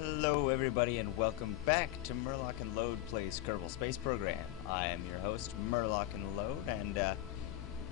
Hello everybody and welcome back to MurlocNLoad Plays Kerbal Space Program. I am your host, MurlocNLoad, and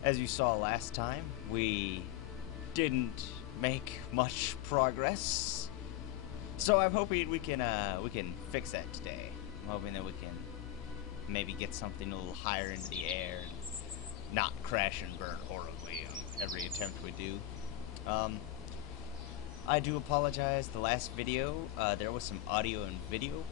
as you saw last time, we didn't make much progress. So I'm hoping we can fix that today. I'm hoping that we can maybe get something a little higher into the air and not crash and burn horribly on every attempt we do. I do apologize. The last video, there was some audio and video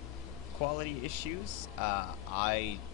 quality issues.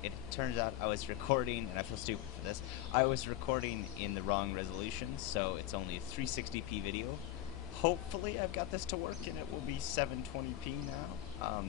It turns out I was recording, and I feel stupid for this, I was recording in the wrong resolution, so it's only a 360p video. Hopefully I've got this to work and it will be 720p now.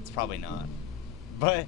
It's probably not, but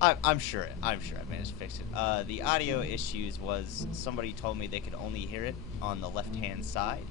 I'm sure I managed to fix it. The audio issues was somebody told me they could only hear it on the left-hand side,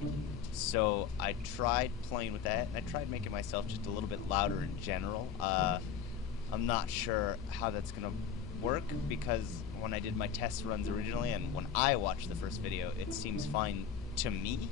so I tried playing with that, and I tried making myself just a little bit louder in general. I'm not sure how that's gonna work, because when I did my test runs originally, and when I watched the first video, it seems fine to me,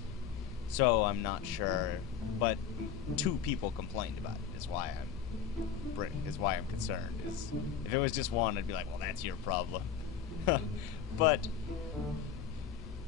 so I'm not sure, but 2 people complained about it, is why I'm concerned. If it was just one, I'd be like, well, that's your problem. But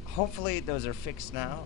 hopefully those are fixed now.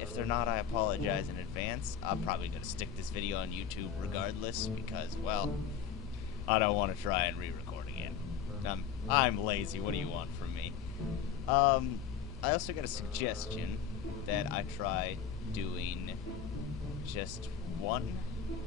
If they're not, I apologize in advance. I'm probably gonna stick this video on YouTube regardless, because, well, I don't want to try and re-record again. I'm lazy. What do you want from me? I also got a suggestion that I try doing just one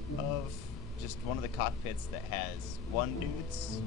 of the cockpits that has 1 dudes,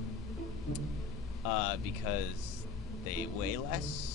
because they weigh less.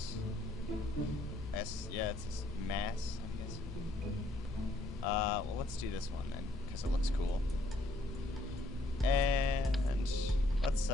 Yeah, it's just mass, I guess. Well, let's do this one then, because it looks cool. And let's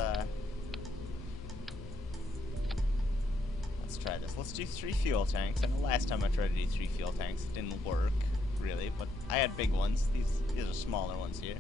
try this. Let's do 3 fuel tanks. And the last time I tried to do 3 fuel tanks, it didn't work really, but I had big ones. These are smaller ones here.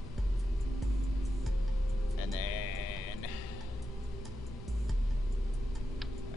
And then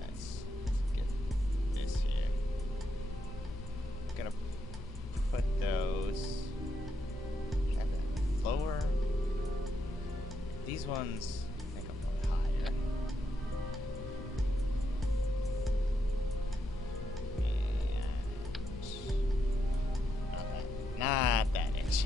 let's get this here. I'm gonna put those. Have that lower. These ones, I think I'm going higher. And not that inch.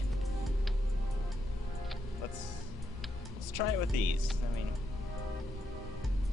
Let's try it with these. I mean,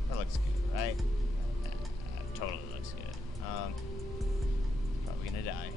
that looks good, right? That totally looks good. Probably gonna die.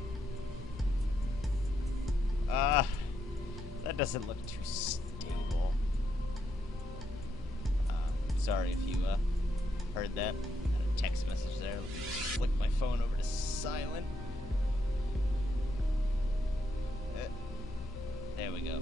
That doesn't look too stable. Sorry if you heard that. I had a text message there. Let me flick my phone over to silent. There we go.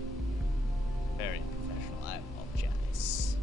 Very professional. I apologize,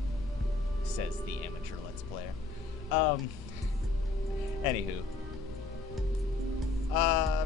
says the amateur Let's Player. Anywho.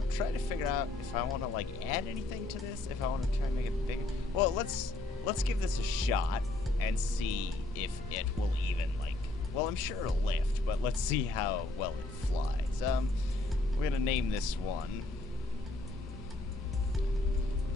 Try to figure out if I want to, like, add anything to this, if I want to try and make it bigger. Well, let's give this a shot and see if it will even, like, well, I'm sure it'll lift, but let's see how well it flies. We're gonna name this one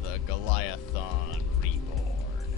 the Goliathon Reborn.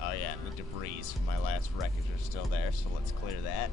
Oh yeah, and the debris from my last wreckage are still there, so let's clear that.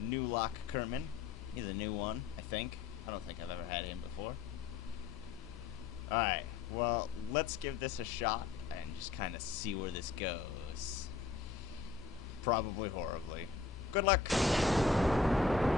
New Lock Kerman. He's a new one, I think. I don't think I've ever had him before. Alright, well, let's give this a shot and just kind of see where this goes. Probably horribly. Good luck!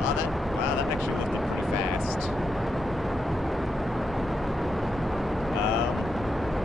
Wow, that actually lifted pretty fast.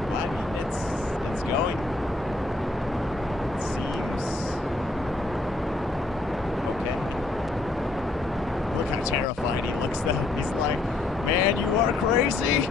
But it's going. It seems okay. Look how terrified he looks though. He's like, man, you are crazy!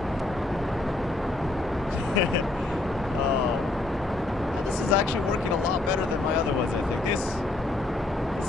Well, this is actually working a lot better than my other ones, I think. This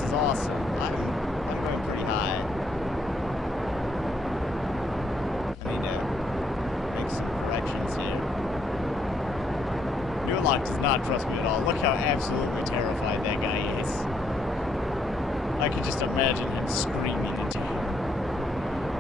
is awesome. I'm going pretty high. I need to make some corrections here. Murloc does not trust me at all. Look how absolutely terrified that guy is. I could just imagine him screaming into you.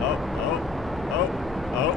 Oh, oh, oh, oh,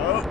oh.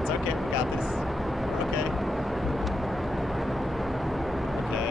It's okay, we got this. Okay. Okay.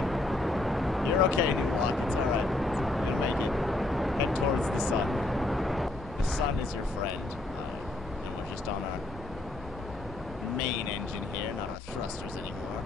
You're okay, Murloc. It's alright. You're gonna make it. Head towards the sun. The sun is your friend. And we're just on our main engine here, not our thrusters anymore.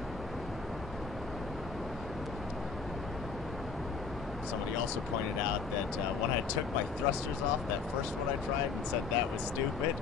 Somebody also pointed out that when I took my thrusters off, that first one I tried, and said that was stupid,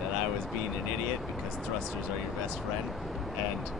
that I was being an idiot because thrusters are your best friend, and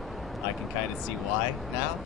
I can kind of see why now.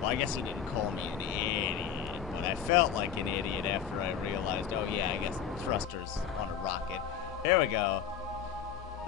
Well, I guess he didn't call me an idiot, but I felt like an idiot after I realized, oh yeah, I guess thrusters on a rocket. Here we go.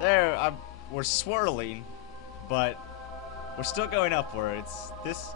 There, we're swirling, but we're still going upwards. This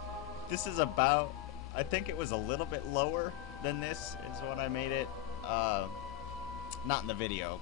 is about, I think it was a little bit lower than this is when I made it. Not in the video,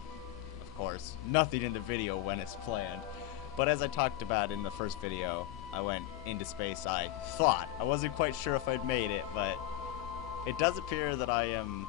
of course. Nothing in the video when it's planned. But as I talked about in the first video, I went into space, I thought. I wasn't quite sure if I'd made it, but it does appear that I am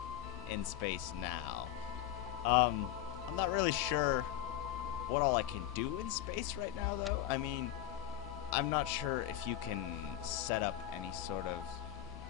in space now. I'm not really sure what all I can do in space right now, though. I mean, I'm not sure if you can set up any sort of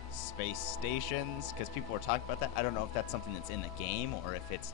space stations, because people were talking about that. I don't know if that's something that's in the game, or if it's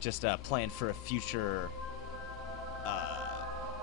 just planned for a future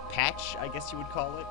patch, I guess you would call it.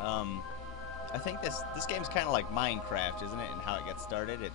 I think this game's kind of like Minecraft, isn't it? And how it got started.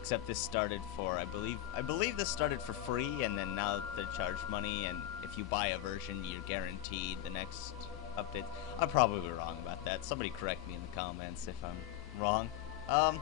Except this started for, I believe this started for free, and then now they charge money. And if you buy a version, you're guaranteed the next updates. I'm probably wrong about that. Somebody correct me in the comments if I'm wrong. I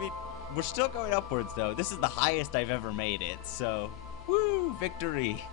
mean, we're still going upwards though. This is the highest I've ever made it. So, woo, victory.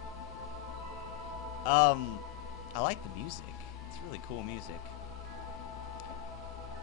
I like the music. It's really cool music.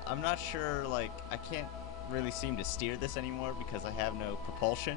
I'm not sure, like, I can't really seem to steer this anymore because I have no propulsion.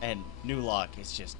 And Murloc is just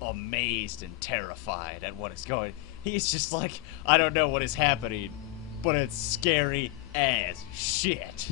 amazed and terrified at what is going. He's just like, I don't know what is happening, but it's scary as shit.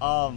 I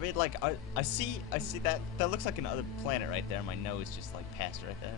mean, like, I see that looks like another planet right there. My nose just like passed right there.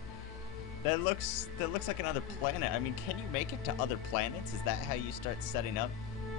That looks like another planet. I mean, can you make it to other planets? Is that how you start setting up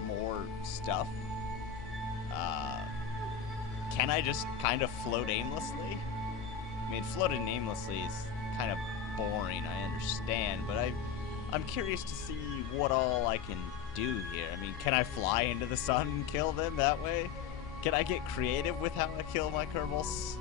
more stuff? Can I just kind of float aimlessly? I mean, floating aimlessly is kind of boring, I understand, but I'm curious to see what all I can do here. I mean, can I fly into the sun and kill them that way? Can I get creative with how I kill my Kerbals?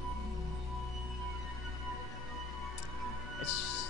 It's,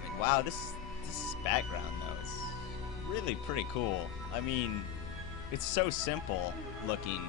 I mean, wow, this background though is really pretty cool. I mean, it's so simple looking,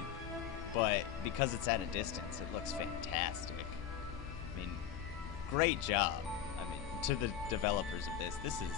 but because it's at a distance, it looks fantastic. I mean, great job. I mean, to the developers of this is,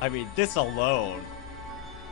I mean, this alone,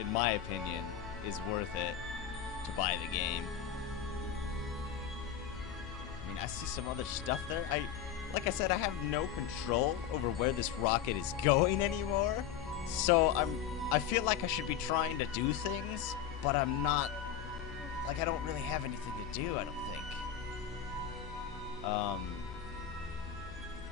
in my opinion, is worth it to buy the game. I mean, I see some other stuff there. Like I said, I have no control over where this rocket is going anymore. So I feel like I should be trying to do things, but I'm not, like, I don't really have anything to do, I don't think.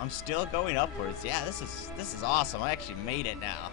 I'm still going upwards. Yeah, this is awesome. I actually made it now.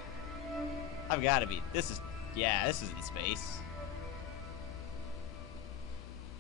I've got to be. This is in space.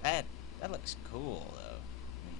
That looks cool though. I mean,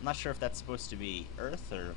I'm not sure if that's supposed to be Earth or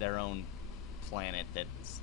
their own planet that's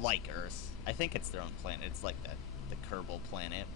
like Earth. I think it's their own planet. It's like the Kerbal planet.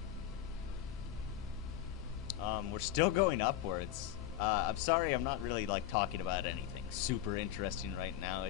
We're still going upwards. I'm sorry, I'm not really like talking about anything super interesting right now.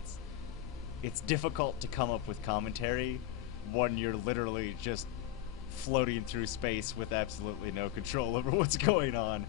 It's difficult to come up with commentary when you're literally just floating through space with absolutely no control over what's going on.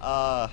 I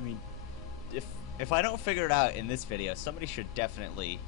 mean, if I don't figure it out in this video, somebody should definitely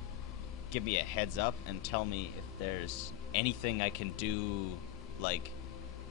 give me a heads up and tell me if there's anything I can do, like,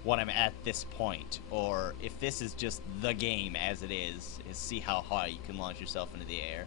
when I'm at this point, or if this is just the game as it is see how high you can launch yourself into the air.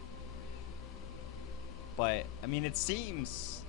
But, I mean, it seems,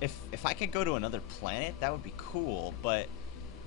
if I could go to another planet, that would be cool, but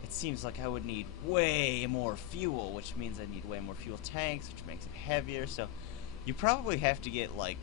it seems like I would need way more fuel, which means I need way more fuel tanks, which makes it heavier, so you probably have to get, like,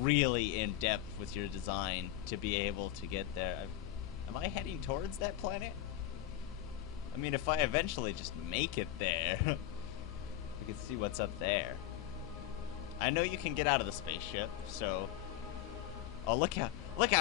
really in-depth with your design to be able to get there. Am I heading towards that planet? I mean, if I eventually just make it there, we can see what's up there. I know you can get out of the spaceship, so... Oh, look how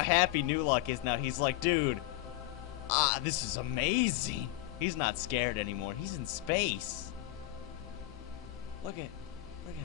happy Newlock is now. He's like, dude, this is amazing. He's not scared anymore. He's in space. Look at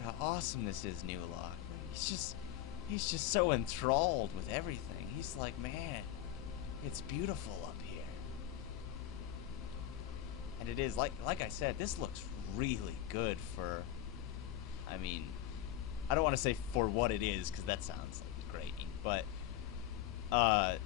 how awesome this is, Newlock. He's just so enthralled with everything. He's like, man, it's beautiful up here. And it is, like I said, this looks really good for, I mean, I don't want to say for what it is, because that sounds like degrading, but I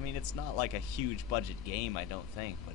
mean, it's not like a huge budget game, I don't think, but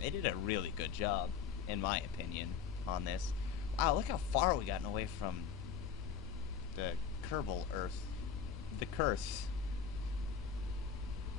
they did a really good job, in my opinion, on this. Wow, look how far we gotten away from the Kerbal Earth. The Curse.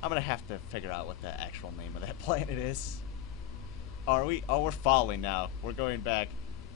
I'm gonna have to figure out what the actual name of that planet is. Are we? Oh, we're falling now. We're going back.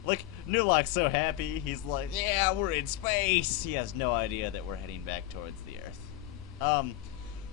Look, Newlock's so happy. He's like, yeah, we're in space. He has no idea that we're heading back towards the Earth.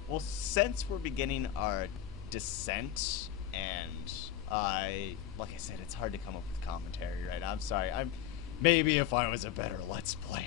Well, since we're beginning our descent, and like I said, it's hard to come up with commentary right now. I'm sorry. Maybe if I was a better Let's Player.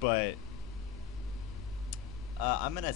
But I'm gonna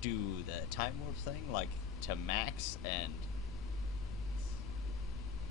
do the time warp thing, like, to max, and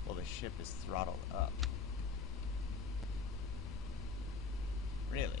well, the ship is throttled up. Really?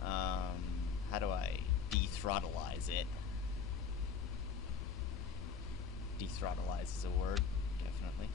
How do I de-throttleize it? De-throttleize is a word, definitely.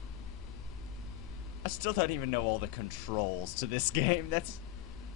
I still don't even know all the controls to this game.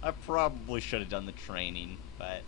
I probably should have done the training, but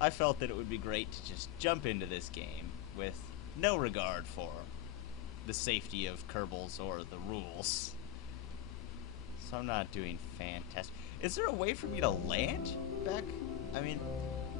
I felt that it would be great to just jump into this game with no regard for the safety of Kerbals or the rules. So I'm not doing fantastic. Is there a way for me to land back? I mean,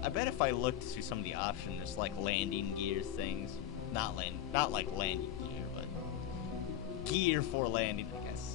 I bet if I looked through some of the options, there's like landing gear things. Not like landing gear, but gear for landing, I guess.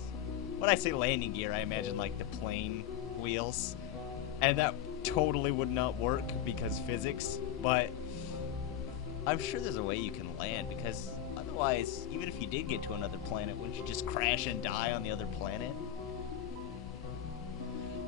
When I say landing gear, I imagine like the plane wheels. And that totally would not work because physics, but I'm sure there's a way you can land, because otherwise, even if you did get to another planet, wouldn't you just crash and die on the other planet?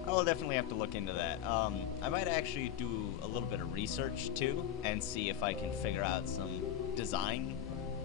I'll definitely have to look into that. I might actually do a little bit of research too, and see if I can figure out some design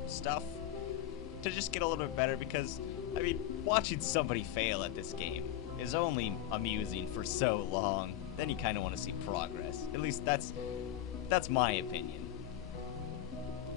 stuff to just get a little bit better, because, I mean, watching somebody fail at this game is only amusing for so long. Then you kind of want to see progress. At least that's my opinion.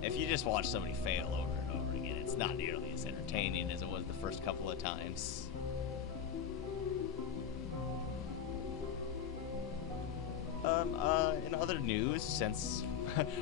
If you just watch somebody fail over and over again, it's not nearly as entertaining as it was the first couple of times. In other news, since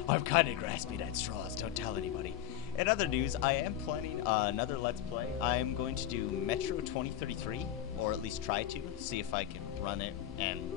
I'm kind of grasping at straws, don't tell anybody. In other news, I am planning another Let's Play. I'm going to do Metro 2033, or at least try to, see if I can run it and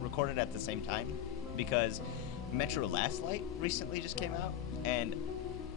record it at the same time, because Metro Last Light recently just came out, and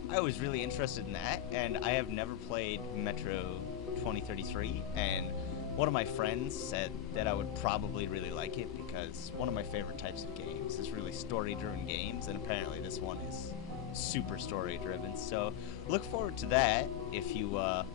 I was really interested in that, and I have never played Metro 2033, and one of my friends said that I would probably really like it, because one of my favorite types of games is really story-driven games, and apparently this one is super story-driven. So look forward to that if you're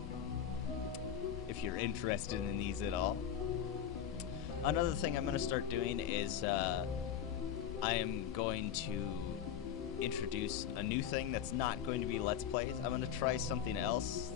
interested in these at all. Another thing I'm going to start doing is I am going to introduce a new thing that's not going to be Let's Plays. I'm going to try something else.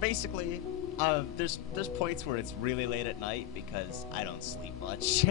Basically, there's points where it's really late at night, because I don't sleep much.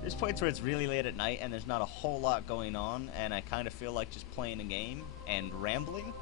There's points where it's really late at night and there's not a whole lot going on, and I kind of feel like just playing a game and rambling.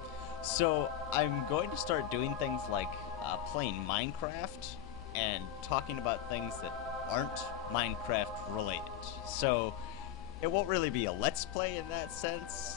So I'm going to start doing things like playing Minecraft and talking about things that aren't Minecraft related. So it won't really be a Let's Play in that sense,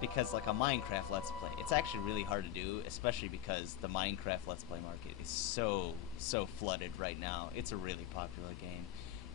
because like a Minecraft Let's Play, it's actually really hard to do, especially because the Minecraft Let's Play market is so flooded right now. It's a really popular game,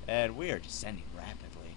and we are descending rapidly.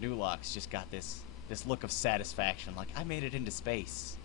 Newlock's just got this look of satisfaction, like I made it into space.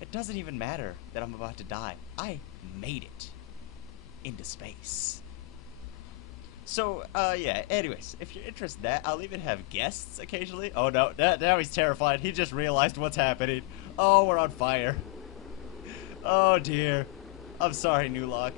It doesn't even matter that I'm about to die. I made it into space. So, yeah, anyways, if you're interested in that, I'll even have guests occasionally. Oh, no, now he's terrified. He just realized what's happening. Oh, we're on fire. Oh, dear. I'm sorry, Newlock.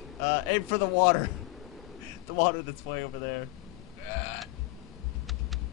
Aim for the water. The water that's way over there.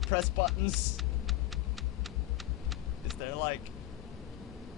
Press buttons. Is there, like...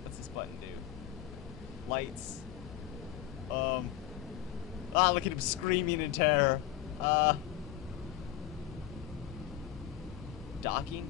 What's this button do? Lights. Look at him screaming in terror. Docking?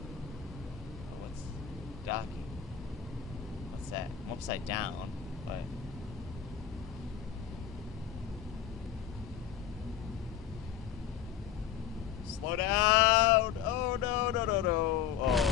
Oh, what's docking? What's that? I'm upside down, but... Slow down! Oh, no. Oh.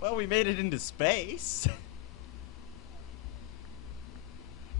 Well, we made it into space.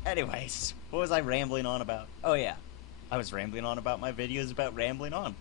Anyways, what was I rambling on about? Oh yeah, I was rambling on about my videos about rambling on.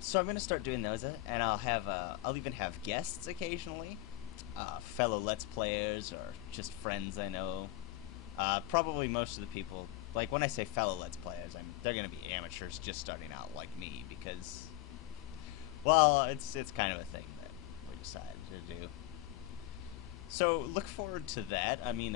So I'm gonna start doing those, and I'll even have guests occasionally, fellow Let's Players or just friends I know. Probably most of the people, like when I say fellow Let's Players, they're gonna be amateurs just starting out like me because, well, it's kind of a thing that we decided to do. So look forward to that. I mean,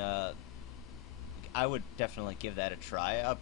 I would definitely give that a try.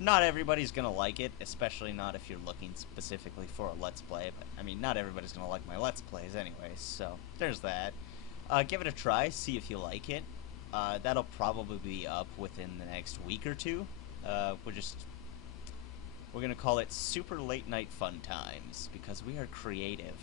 Not everybody's gonna like it, especially not if you're looking specifically for a Let's Play, but I mean, not everybody's gonna like my Let's Plays anyway, so there's that. Give it a try, see if you like it. That'll probably be up within the next week or two. We're gonna call it Super Late Night Fun Times, because we are creative.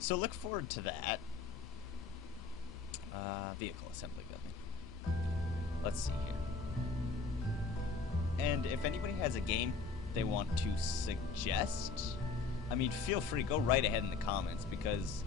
So look forward to that. Vehicle assembly building. Let's see here. And if anybody has a game they want to suggest, I mean, feel free, go right ahead in the comments, because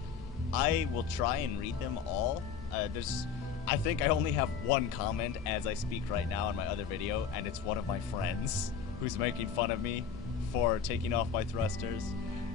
I will try and read them all. I think I only have one comment as I speak right now on my other video, and it's one of my friends who's making fun of me for taking off my thrusters.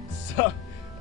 So,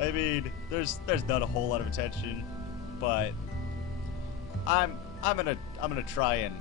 I mean, there's not a whole lot of attention, but I'm gonna try and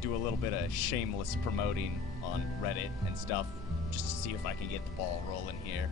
do a little bit of shameless promoting on Reddit and stuff, just to see if I can get the ball rolling here.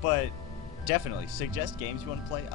But definitely suggest games you want to play.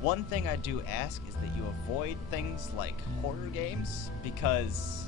One thing I do ask is that you avoid things like horror games, because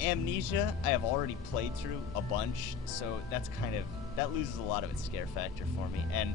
Amnesia I have already played through a bunch, so that loses a lot of its scare factor for me. And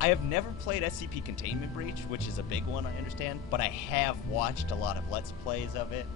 I have never played SCP Containment Breach, which is a big one, I understand, but I have watched a lot of Let's Plays of it.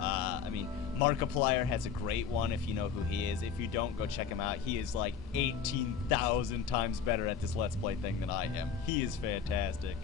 I mean, Markiplier has a great one if you know who he is. If you don't, go check him out. He is like 18,000 times better at this Let's Play thing than I am. He is fantastic.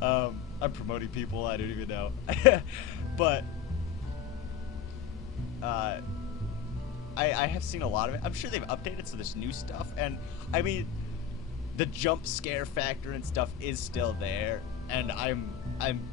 I'm promoting people I don't even know. But I have seen a lot of it. I'm sure they've updated, so there's new stuff, and I mean, the jump scare factor and stuff is still there, and I'm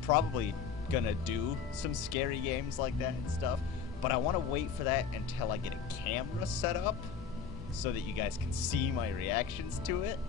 probably gonna do some scary games like that and stuff, but I want to wait for that until I get a camera set up so that you guys can see my reactions to it.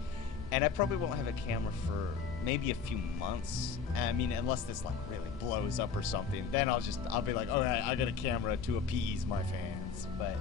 And I probably won't have a camera for maybe a few months. I mean, unless this like really blows up or something, then I'll be like, alright, I got a camera to appease my fans. But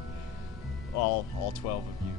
all 12 of you,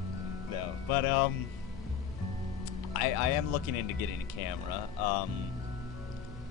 no. But I am looking into getting a camera,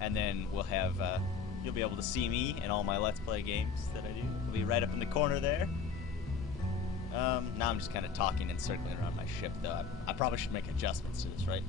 and then we'll have, you'll be able to see me in all my Let's Play games that I do. It'll be right up in the corner there. Now I'm just kind of talking and circling around my ship, though. I probably should make adjustments to this, right?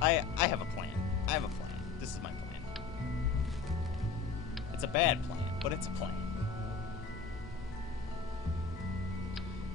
I have a plan. I have a plan. This is my plan. It's a bad plan, but it's a plan.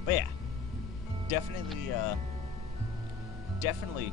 But yeah, definitely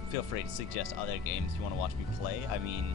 feel free to suggest other games you want to watch me play. I mean,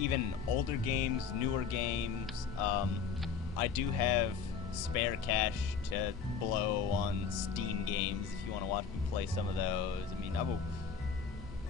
even older games, newer games. I do have spare cash to blow on Steam games if you want to watch me play some of those. I mean, I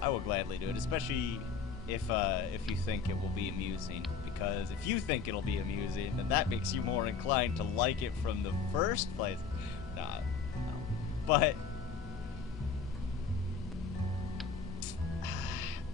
will gladly do it, especially if you think it will be amusing. Because if you think it'll be amusing, then that makes you more inclined to like it from the first place. Nah, no. But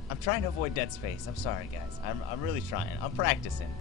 I'm trying to avoid Dead Space. I'm sorry, guys. I'm really trying. I'm practicing.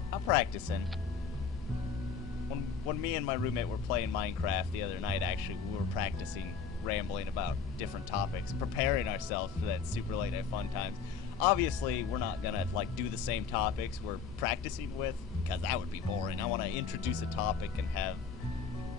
When me and my roommate were playing Minecraft the other night, actually, we were practicing rambling about different topics, preparing ourselves for that super late night fun times. Obviously, we're not gonna like do the same topics we're practicing with, because that would be boring. I want to introduce a topic and have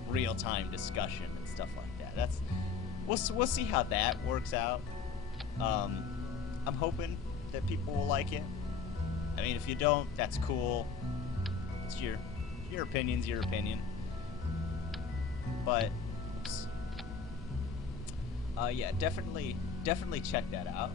real-time discussion and stuff like that. We'll see how that works out. I'm hoping that people will like it. I mean, if you don't, that's cool. It's your opinion's your opinion. But yeah, definitely check that out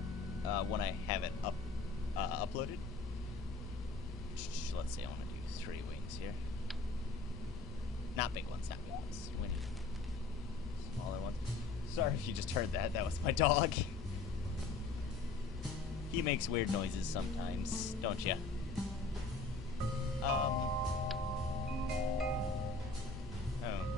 when I have it uploaded. Let's see, I want to do 3 wings here. Not big ones. We need smaller ones. Sorry if you just heard that. That was my dog. He makes weird noises sometimes, don't ya? Oh.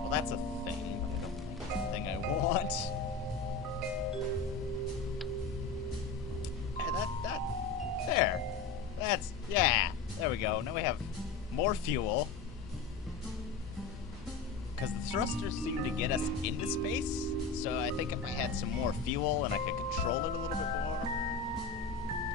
Well, that's a thing, but I don't think it's the thing I want. Hey, there. Yeah, there we go. Now we have more fuel. Because the thrusters seem to get us into space. So I think if I had some more fuel and I could control it a little bit more.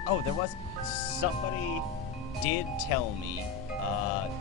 Oh, there was somebody did tell me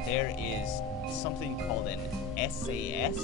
there is something called an SAS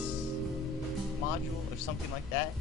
module or something like that,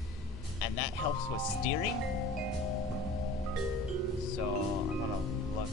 and that helps with steering. So I'm gonna look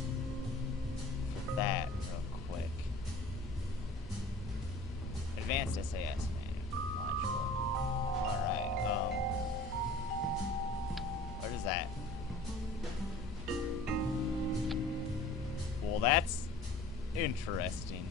for that real quick. Advanced SAS module. All right. What is that? Well, that's interesting.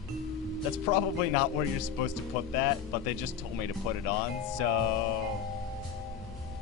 That's probably not where you're supposed to put that, but they just told me to put it on, so...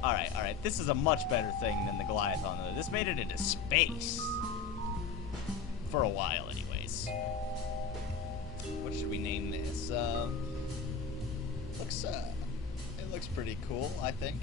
Alright, this is a much better thing than the Goliathon, though. This made it into space. For a while, anyways. What should we name this? It looks pretty cool, I think.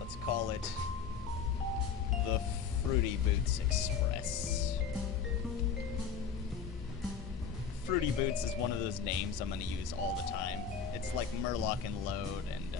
Let's call it the Fruity Boots Express. Fruity Boots is one of those names I'm going to use all the time. It's like MurlocNLoad, and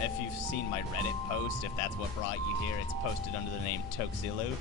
if you've seen my Reddit post, if that's what brought you here, it's posted under the name Toxilu.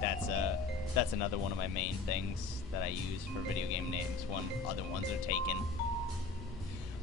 That's another one of my main things that I use for video game names when other ones are taken.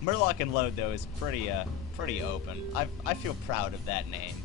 MurlocNLoad, though, is pretty open. I feel proud of that name.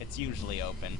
It's usually open.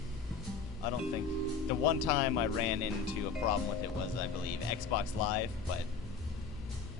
I don't think... The one time I ran into a problem with it was, I believe, Xbox Live, but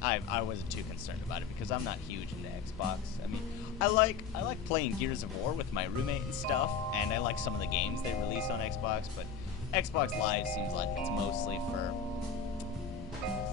I wasn't too concerned about it because I'm not huge into Xbox. I mean, I like playing Gears of War with my roommate and stuff, and I like some of the games they release on Xbox, but Xbox Live seems like it's mostly for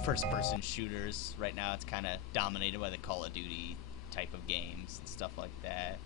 first-person shooters. Right now it's kind of dominated by the Call of Duty type of games and stuff like that.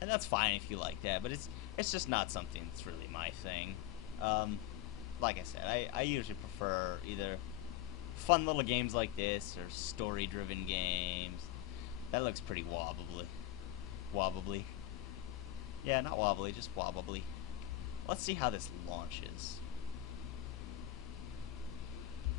And that's fine if you like that, but it's just not something that's really my thing. Like I said, I usually prefer either fun little games like this or story-driven games. That looks pretty wobbly. Wobbly. Yeah, not wobbly, just wobbly. Let's see how this launches.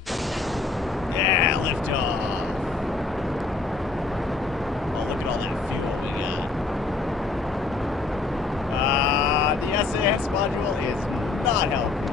Yeah, lift off. Oh, look at all that fuel we got. The SAS module is not helping.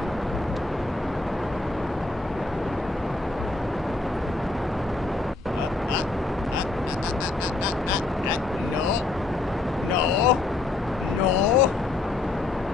No.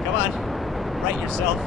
Come on. Right yourself.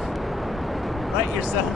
Right yourself.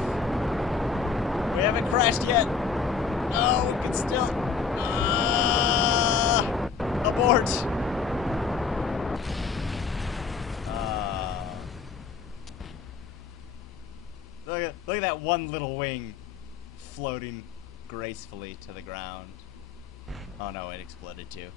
We haven't crashed yet. Oh, we can still... abort. Look at that one little wing floating gracefully to the ground. Oh no, it exploded too.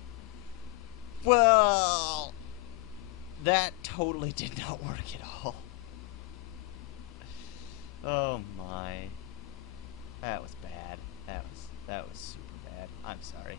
Well, that totally did not work at all. Oh my. That was bad. That was super bad. I'm sorry.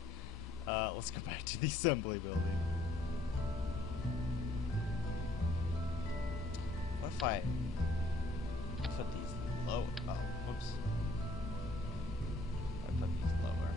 Let's go back to the assembly building. What if I put these low? Oh, whoops. I put these lower.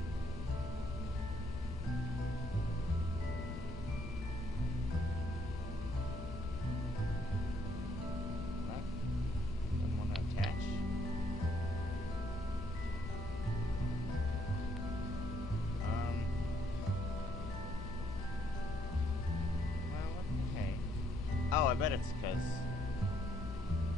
That doesn't want to attach. Well, okay. Oh, I bet it's because.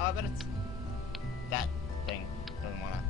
Oh, I bet it's that thing doesn't want to.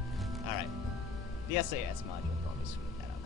All right, the SAS module probably screwed that up.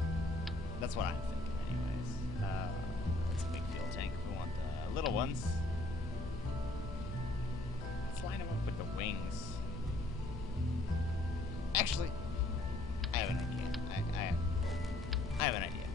That's what I'm thinking, anyways. That's a big fuel tank. We want the little ones. Let's line them up with the wings. Actually, I have an idea. I have an idea.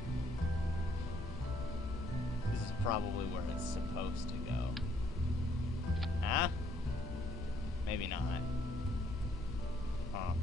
This is probably where it's supposed to go. Huh? Maybe not. Huh.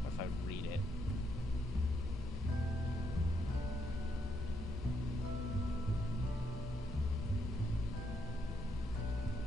What if I read it?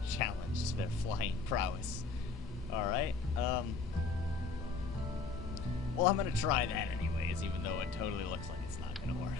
Challenged their flying prowess. Alright, well, I'm gonna try that anyways, even though it totally looks like it's not gonna work.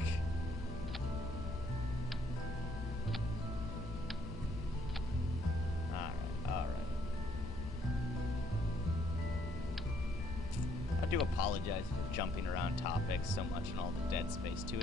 I do apologize for jumping around topics so much and all the dead space too.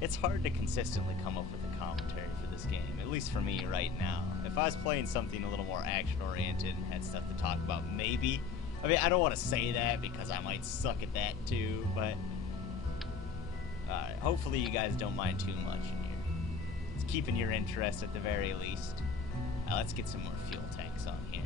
It's hard to consistently come up with a commentary for this game, at least for me right now. If I was playing something a little more action-oriented and had stuff to talk about, maybe. I mean, I don't want to say that because I might suck at that too, but hopefully you guys don't mind too much in here. It's keeping your interest at the very least. Let's get some more fuel tanks on here.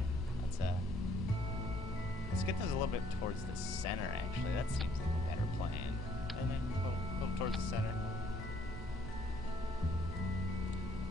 Let's get those a little bit towards the center, actually. That seems like a better plan. And then a little towards the center.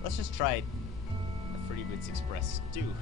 Let's just try the Fruity Boots Express stew.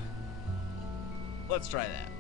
Let's try that.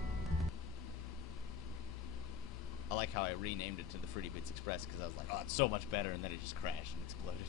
I like how I renamed it to the Fruity Boots Express because I was like, oh, it's so much better, and then it just crashed and exploded.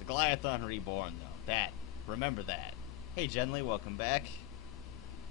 The Goliathon Reborn, though. Remember that. Hey, Genly, welcome back.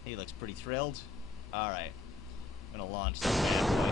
He looks pretty thrilled. Alright. I'm gonna launch this bad boy.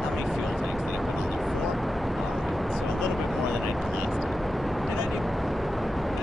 How many fuel tanks did I put on there? 4? So a little bit more than I did last time. Did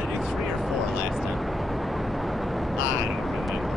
I do 3 or 4 last time? I don't remember.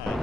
Alright.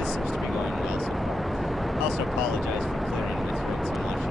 This seems to be going well so far. I also apologize for clearing my throat so much.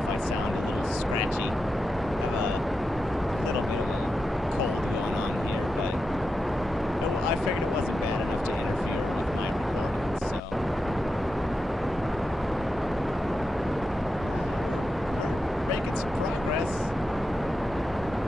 If I sound a little scratchy. A little bit of a cold going on here, but I figured it wasn't bad enough to interfere with my recording, so we're making some progress.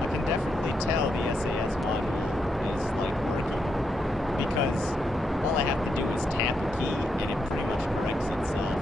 I can definitely tell the SAS module is like working because all I have to do is tap a key and it pretty much corrects itself.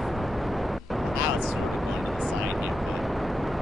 Now it's sort of going to the side here, but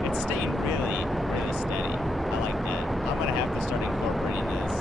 it's staying really steady. I like that. I'm gonna have to start incorporating this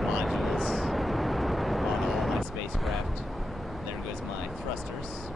modules on all my spacecraft. There goes my thrusters.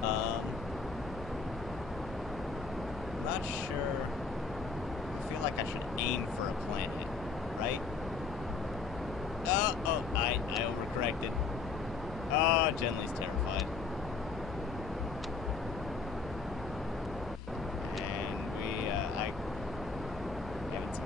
I'm not sure. I feel like I should aim for a planet, right? Oh, I overcorrected. Oh, Genly's terrified.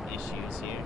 Issues here.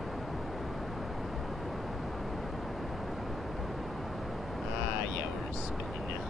Yeah, we're just spinning now.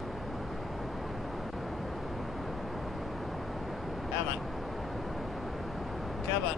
Come on. Come on.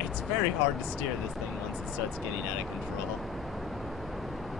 It's very hard to steer this thing once it starts getting out of control.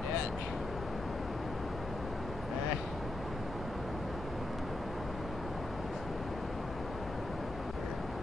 Yeah.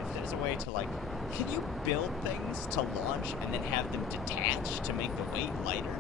If there's a way to, like, can you build things to launch and then have them detach to make the weight lighter?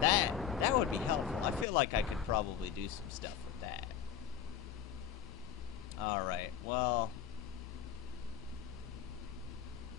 That would be helpful. I feel like I could probably do some stuff with that. Alright, well,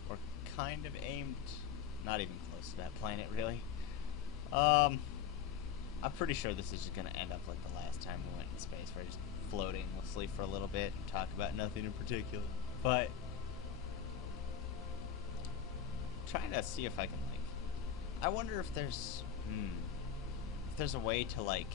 we're kind of aimed, not even close to that planet, really. I'm pretty sure this is just going to end up like the last time we went into space, where we're just floating mostly for a little bit and talk about nothing in particular. But trying to see if I can, like, I wonder if there's a way to, like,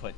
put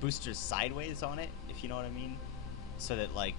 boosters sideways on it, if you know what I mean, so that, like,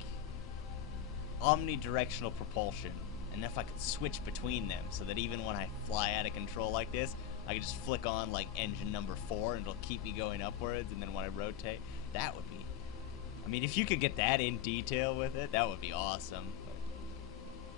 omnidirectional propulsion, and if I could switch between them so that even when I fly out of control like this, I could just flick on, like, engine number 4 and it'll keep me going upwards, and then when I rotate, that would be, I mean, if you could get that in detail with it, that would be awesome.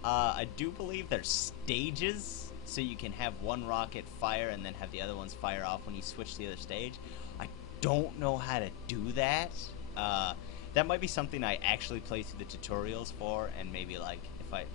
I do believe there's stages, so you can have one rocket fire and then have the other ones fire off when you switch to the other stage. I don't know how to do that. That might be something I actually play through the tutorials for, and maybe, like, if I...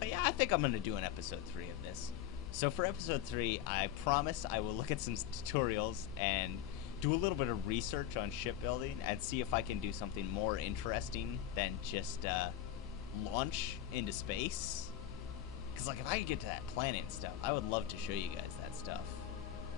Well, yeah, I think I'm going to do an episode 3 of this. So for episode 3, I promise I will look at some tutorials and do a little bit of research on shipbuilding and see if I can do something more interesting than just launch into space. Because, like, if I could get to that planet and stuff, I would love to show you guys that stuff.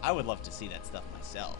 I would love to see that stuff myself.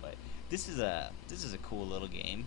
But this is a cool little game.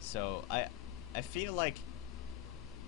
So I feel like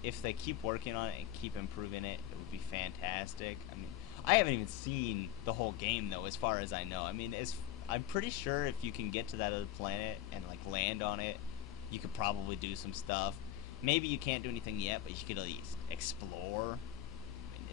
if they keep working on it and keep improving it, it would be fantastic. I mean, I haven't even seen the whole game, though, as far as I know. I mean, I'm pretty sure if you can get to that other planet and, like, land on it, you could probably do some stuff. Maybe you can't do anything yet, but you could at least explore. I mean,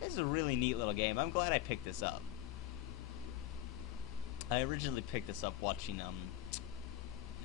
this is a really neat little game. I'm glad I picked this up. I originally picked this up watching,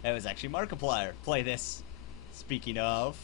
it was actually Markiplier play this. Speaking of,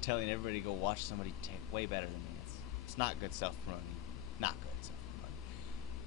telling everybody to go watch somebody take way better than me. It's not good self-promoting. Not good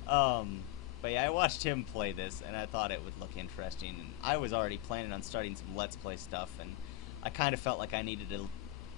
self-promoting. But yeah, I watched him play this, and I thought it would look interesting. And I was already planning on starting some Let's Play stuff, and I kind of felt like I needed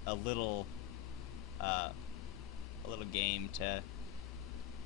a little game to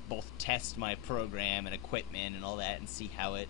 both test my program and equipment and all that, and see how it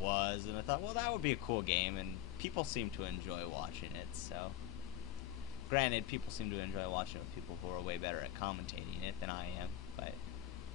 was. And I thought, well, that would be a cool game, and people seem to enjoy watching it. So, granted, people seem to enjoy watching it with people who are way better at commentating it than I am, but.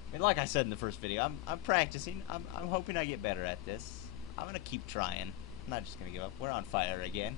I mean, like I said in the first video, I'm practicing. I'm hoping I get better at this. I'm gonna keep trying. I'm not just gonna give up. We're on fire again.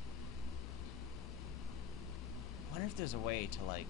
I wonder if there's a way to, like,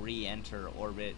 re-enter orbit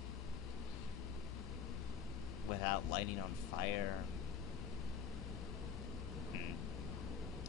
without lighting on fire.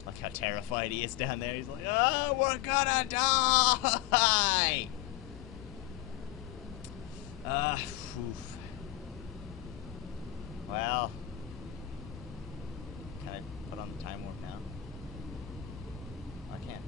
Look how terrified he is down there. He's like, oh, we're gonna die! Oof. Well, can I put on the time warp now? I can't.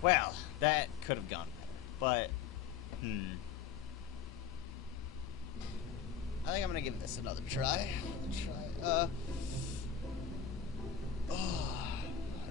Well, that could have gone better, but I think I'm gonna give this another try. I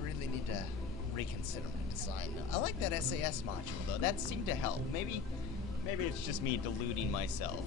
really need to reconsider my design. I like that SAS module, though. That seemed to help. Maybe it's just me deluding myself,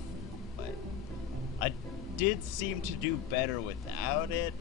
but I did seem to do better without it.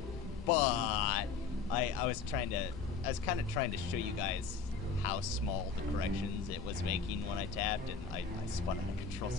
But I was kind of trying to show you guys how small the corrections it was making when I tapped, and I spun out of control.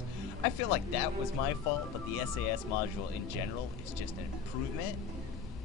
I feel like that was my fault, but the SAS module in general is just an improvement.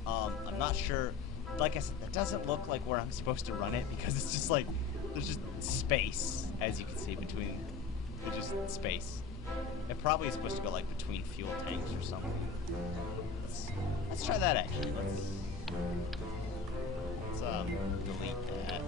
I'm not sure. Like I said, that doesn't look like where I'm supposed to run it, because it's just like, there's just space, as you can see, between, there's just space. It probably is supposed to go, like, between fuel tanks or something. Let's try that, actually. Let's delete that.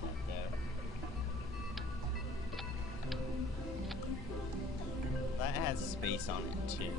Put that there. That has space on it too.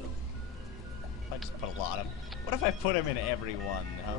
If I just put a lot of... What if I put them in every one, huh?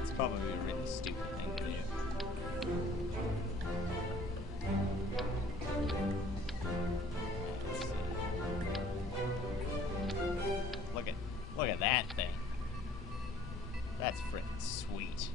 It's probably a really stupid thing to do. Let's see. Look at that thing. That's freaking sweet.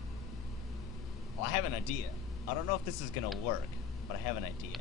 Well, I have an idea. I don't know if this is gonna work, but I have an idea.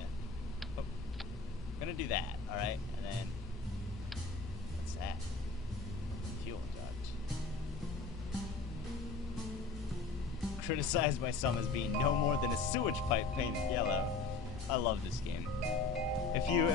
Oh, I'm gonna do that, alright? And then... What's that? Fuel duct. Criticized by some as being no more than a sewage pipe painted yellow. I love this game. If you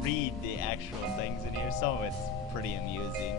read the actual things in here, some of it's pretty amusing.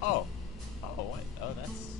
Oh, what? Oh, that's...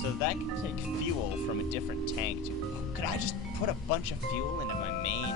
So that can take fuel from a different tank too. Could I just put a bunch of fuel into my main...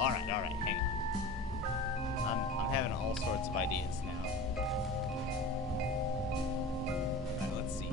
Alright, hang on. I'm having all sorts of ideas now. Alright, let's see.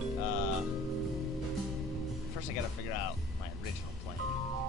First I gotta figure out my original plan,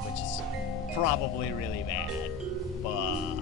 which is probably really bad, but...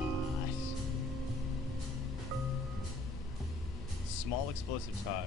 Small explosive charge.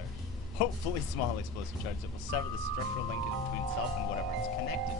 Hopefully small explosive charge that will sever the structural linkage between itself and whatever it's connected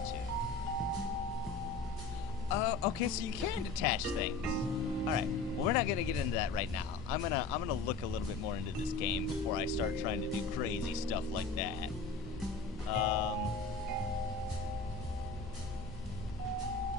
to. Okay, so you can detach things. Alright, well we're not gonna get into that right now. I'm gonna look a little bit more into this game before I start trying to do crazy stuff like that.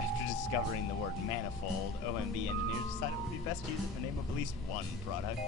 After discovering the word manifold, OMB engineers decided it would be best to use it in the name of at least one product.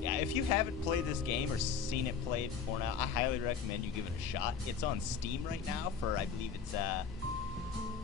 Yeah, if you haven't played this game or seen it played before now, I highly recommend you give it a shot. It's on Steam right now for, I believe it's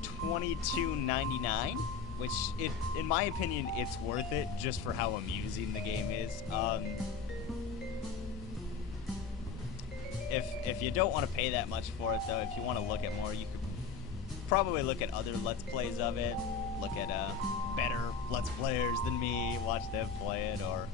$22.99, which, in my opinion, it's worth it just for how amusing the game is. If you don't want to pay that much for it, though, if you want to look at more, you could probably look at other Let's Plays of it, look at better Let's Players than me, watch them play it, or...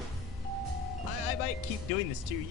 I might keep doing this too.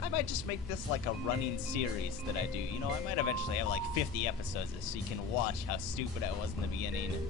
I might just make this like a running series that I do. You know, I might eventually have like 50 episodes of this so you can watch how stupid I was in the beginning, and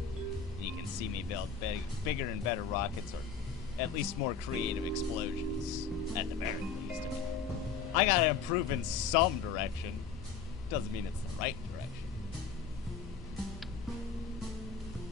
you can see me build bigger and better rockets, or at least more creative explosions, at the very least. I mean, I gotta improve in some direction. Doesn't mean it's the right direction.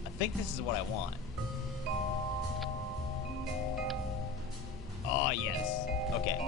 I think this is what I want. Oh, yes. Okay,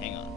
hang on.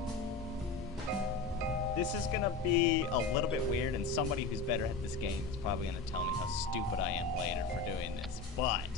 This is gonna be a little bit weird, and somebody who's better at this game is probably gonna tell me how stupid I am later for doing this, but...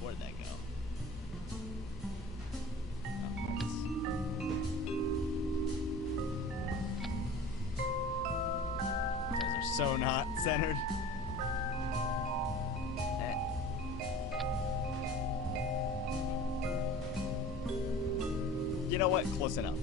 Where'd that go? Those are so not centered. You know what? Close enough.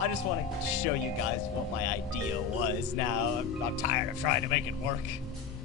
I just want to show you guys what my idea was now. I'm tired of trying to make it work.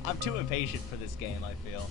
I'm too impatient for this game, I feel.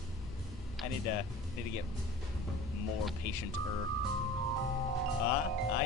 I need to get more patient-er.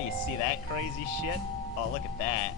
You see that crazy shit? Oh, look at that.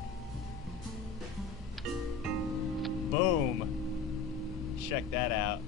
Boom. Check that out.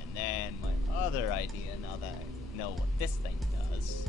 And then my other idea, now that I know what this thing does,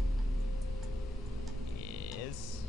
is...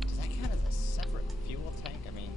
Does that count as a separate fuel tank? I mean...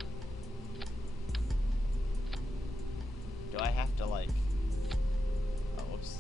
Do I have to, like... Oh, whoops.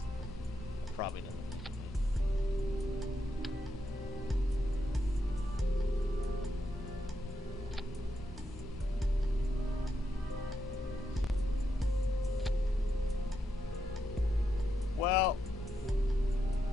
Probably doesn't. Well,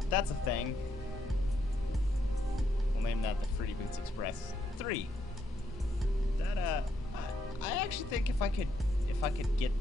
that's a thing. We'll name that the Fruity Boots Express 3. That I actually think if I could get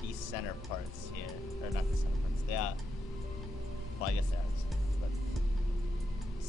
these center parts here, or not the center parts, well, I guess they are the center, but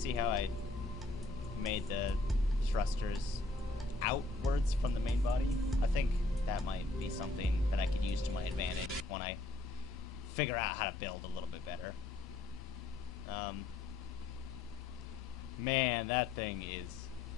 see how I made the thrusters outwards from the main body? I think that might be something that I could use to my advantage when I figure out how to build a little bit better. Man, that thing is...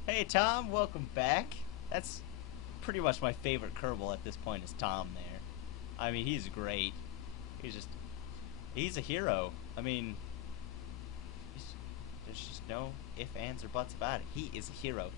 Hey, Tom, welcome back. That's pretty much my favorite Kerbal at this point is Tom there. I mean, he's great. He's a hero. I mean, there's just no ifs, ands, or buts about it. He is a hero.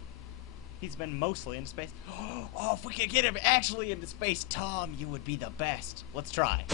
He's been mostly into space. Oh, if we could get him actually into space, Tom, you would be the best. Let's try.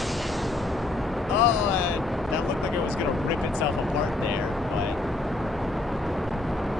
Oh, that looked like it was going to rip itself apart there, but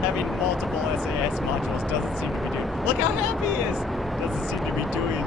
having multiple SAS modules doesn't seem to be doing... Look how happy he is! Doesn't seem to be doing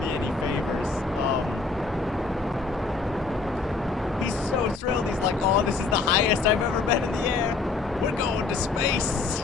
me any favors. He's so thrilled. He's like, oh, this is the highest I've ever been in the air. We're going to space.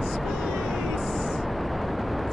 Let's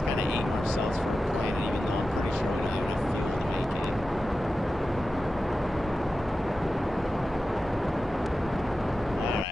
kind of aim ourselves for a planet, even though I'm pretty sure we don't have enough fuel to make it.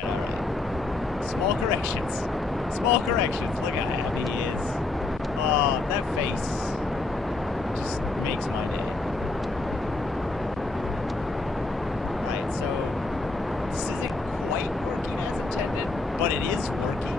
Alright. Small corrections. Small corrections. Look how happy he is. Oh, that face just makes my day. Right, so this isn't quite working as intended, but it is working.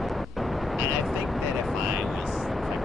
And I think that if I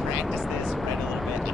practice this, read a little bit, I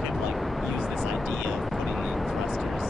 could like use this idea of putting in thrusters.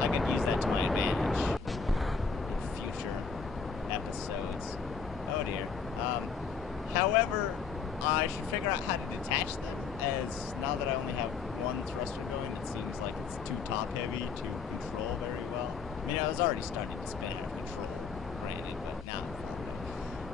I could use that to my advantage in future episodes. Oh dear. However, I should figure out how to detach them, as now that I only have one thruster going, it seems like it's too top-heavy to control very well. I mean, I was already starting to spin out of control, granted, but now I'm far away.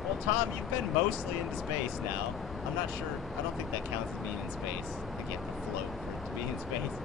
Well, Tom, you've been mostly into space now. I'm not sure, I don't think that counts as being in space. Like, you have to float for it to be in space.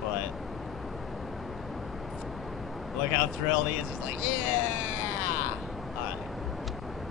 But, look how thrilled he is, just like, yeah! Alright.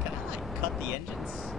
Can I, like, cut the engines?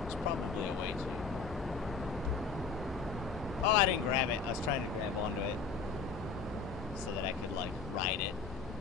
There's probably a way to. Oh, I didn't grab it. I was trying to grab onto it so that I could, like, ride it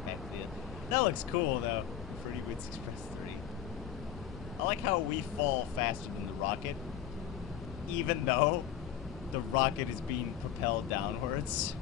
back to the other. That looks cool, though. Pretty Wits Express 3. I like how we fall faster than the rocket, even though the rocket is being propelled downwards.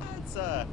That's, oh,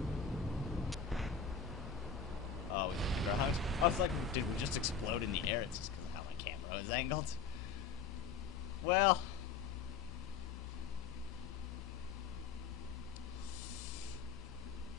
we hit the ground. I was like, did we just explode in the air? It's just because of how my camera is angled. Well,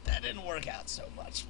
that didn't work out so much.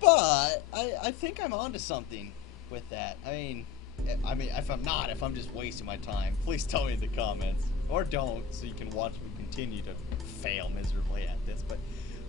But I think I'm onto something with that. I mean, if I'm not, if I'm just wasting my time, please tell me in the comments. Or don't, so you can watch me continue to fail miserably at this. But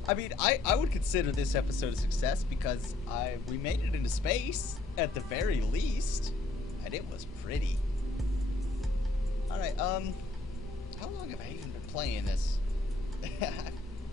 I mean, I would consider this episode a success because we made it into space at the very least, and it was pretty. All right, how long have I even been playing this?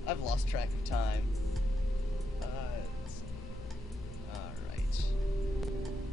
I've lost track of time. All right,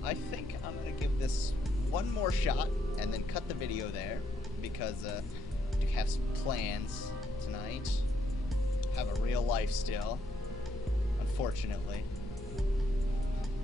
I think I'm gonna give this one more shot and then cut the video there because I do have some plans tonight. Have a real life still, unfortunately.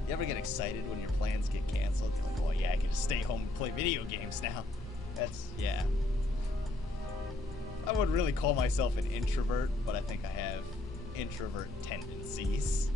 You ever get excited when your plans get canceled? You're like, oh yeah, I get to stay home and play video games now. That's, yeah. I wouldn't really call myself an introvert, but I think I have introvert tendencies.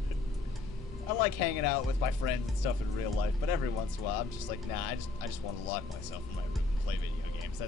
I like hanging out with my friends and stuff in real life, but every once in a while I'm just like, nah, I just want to lock myself in my room and play video games.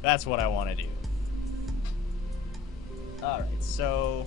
That's what I want to do. Alright, so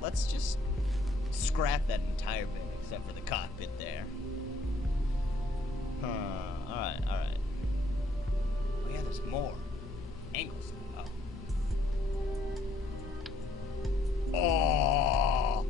let's just scrap that entire bit except for the cockpit there. Alright. Oh yeah, there's more. Angles. Oh!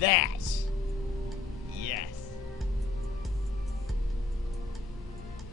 That! Yes!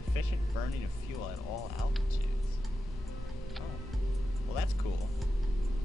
Efficient burning of fuel at all altitudes. Well, that's cool.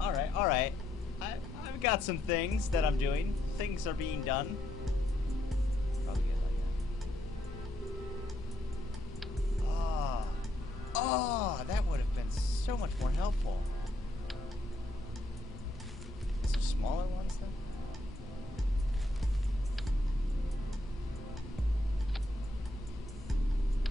Alright. I've got some things that I'm doing. Things are being done. Probably get like that. Oh, that would have been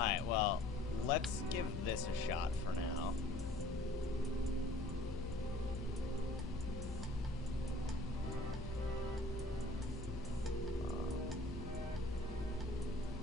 Alright, well, let's give this a shot for now.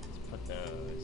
Let's put those.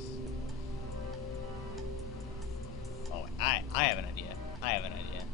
Oh, I have an idea. I have an idea.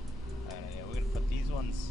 We're gonna put these ones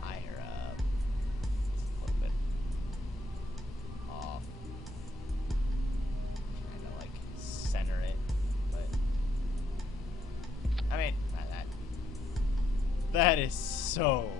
higher up. A little bit off. Trying to like center it, but I mean that is so.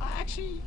Actually,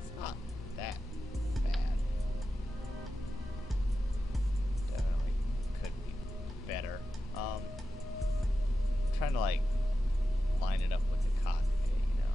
it's not that bad. Definitely could be better. Trying to like line it up with the cockpit, you know.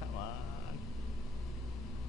Come on.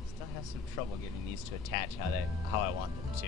Still have some trouble getting these to attach how I want them to.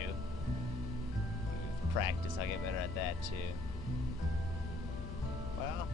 With practice, I'll get better at that too. Well,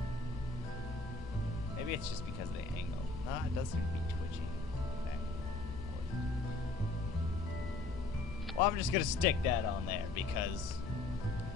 maybe it's just because of the angle. Nah, it does seem to be twitching back and forth. Well, I'm just gonna stick that on there because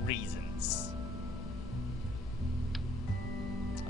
reasons.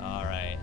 Alright.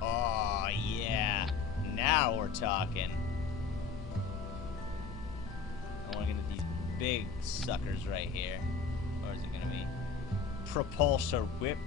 Oh, yeah. Now we're talking. I want to get these big suckers right here. Or is it gonna be? Propulsorific?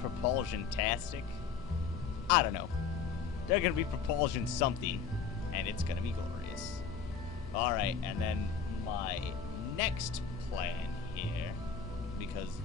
Propulsion-tastic? I don't know. They're gonna be propulsion something, and it's gonna be glorious. Alright, and then my next plan here, because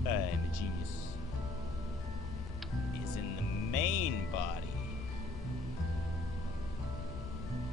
I'm a genius, is in the main body.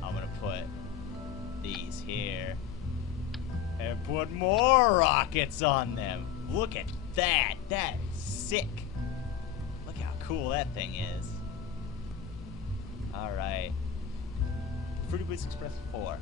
I'm gonna put these here and put more rockets on them. Look at that. That is sick. Look how cool that thing is. Alright. Fruity Bliss Express 4.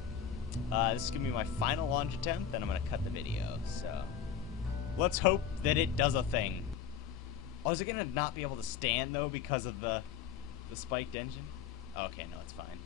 This is going to be my final launch attempt, then I'm going to cut the video, so let's hope that it does a thing. Oh, is it going to not be able to stand, though, because of the spiked engine? Okay, no, it's fine.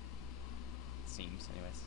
It seems, anyways.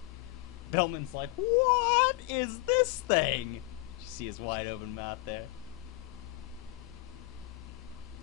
Billman's like, what is this thing? Did you see his wide open mouth there?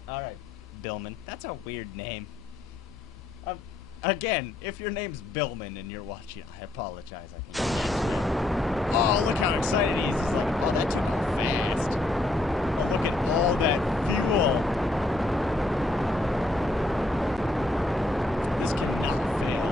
Alright, Billman. That's a weird name. Again, if your name's Billman and you're watching, I apologize. I can't. Oh, look how excited he is. He's like, oh, that took him fast. Oh, look at all that fuel. This cannot fail.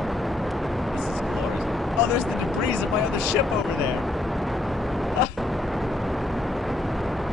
This is glorious. Oh, there's the debris of my other ship over there.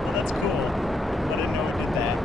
Well, that's cool. I didn't know it did that.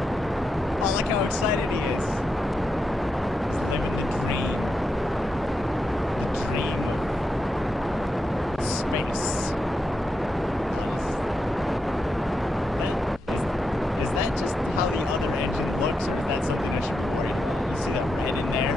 Oh, look how excited he is. He's living the dream. The dream of space. Is that just how the other engine looks, or is that something I should be worried about? You see that red in there?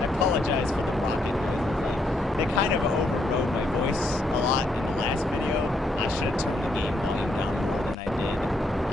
I apologize for the rocket noise. They kind of overrode my voice a lot in the last video. I should have turned the game volume down more than I did.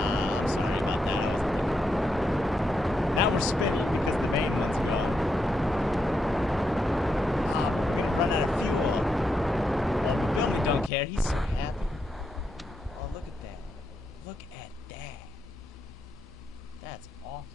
I'm sorry about that. Now we're spinning because the main one's going. We're gonna run out of fuel. Oh, but Billy don't care. He's so happy. Oh, look at that. Look at that. That's awesome.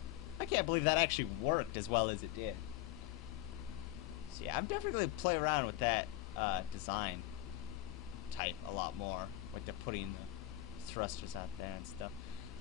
I can't believe that actually worked as well as it did. So yeah, I'm definitely gonna play around with that design type a lot more. Like they're putting the thrusters out there and stuff.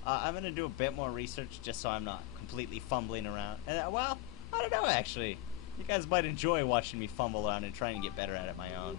I'm gonna do a bit more research just so I'm not completely fumbling around. And well, I don't know actually. You guys might enjoy watching me fumble around and trying to get better at it my own.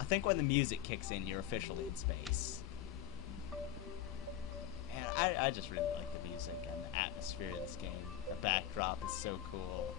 I think when the music kicks in, you're officially in space. And I just really like the music and the atmosphere of this game. The backdrop is so cool.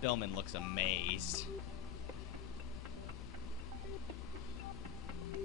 Billman looks amazed.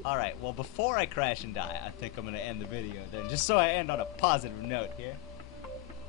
Alright, well before I crash and die, I think I'm going to end the video then, just so I end on a positive note here.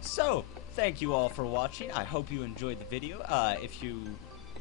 So, thank you all for watching. I hope you enjoyed the video. If you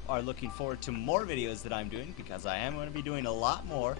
are looking forward to more videos that I'm doing, because I am going to be doing a lot more,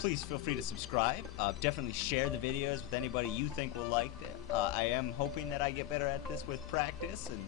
please feel free to subscribe. Definitely share the videos with anybody you think will like it. I am hoping that I get better at this with practice, and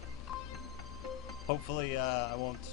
hopefully I won't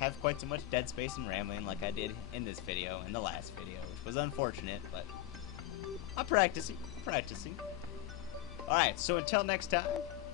have quite so much dead space and rambling like I did in this video, in the last video, which was unfortunate, but I'm practicing. Alright, so until next time,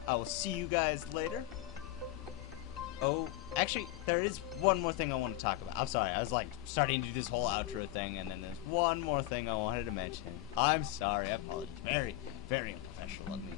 I will see you guys later. Oh, actually, there is one more thing I want to talk about. I'm sorry, I was like starting to do this whole outro thing, and then there's one more thing I wanted to mention. I'm sorry, I apologize. Very, very unprofessional of me.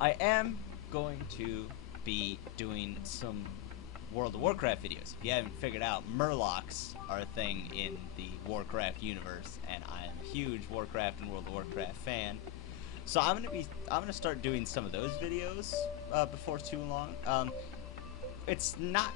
I am going to be doing some World of Warcraft videos. If you haven't figured out, Murlocs are a thing in the Warcraft universe, and I am a huge Warcraft and World of Warcraft fan. So I'm gonna start doing some of those videos before too long. It's not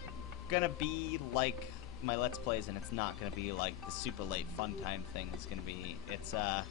gonna be like my Let's Plays, and it's not gonna be like the super late fun time thing. It's gonna be, I'm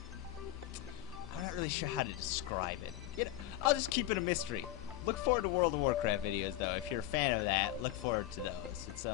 not really sure how to describe it. You know, I'll just keep it a mystery. Look forward to World of Warcraft videos, though. If you're a fan of that, look forward to those. It's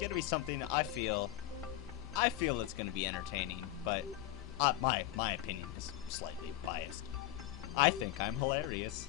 gonna be something I feel it's gonna be entertaining, but my opinion is slightly biased. I think I'm hilarious.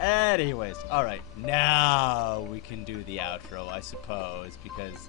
Anyways, alright, now we can do the outro, I suppose, because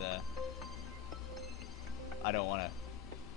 I don't want to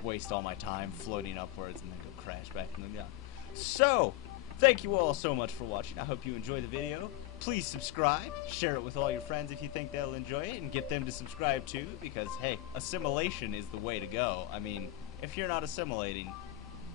waste all my time floating upwards and then go crash back in the ground. So, thank you all so much for watching. I hope you enjoyed the video. Please subscribe, share it with all your friends if you think they'll enjoy it, and get them to subscribe too, because, hey, assimilation is the way to go. I mean, if you're not assimilating,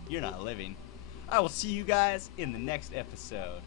you're not living. I will see you guys in the next episode.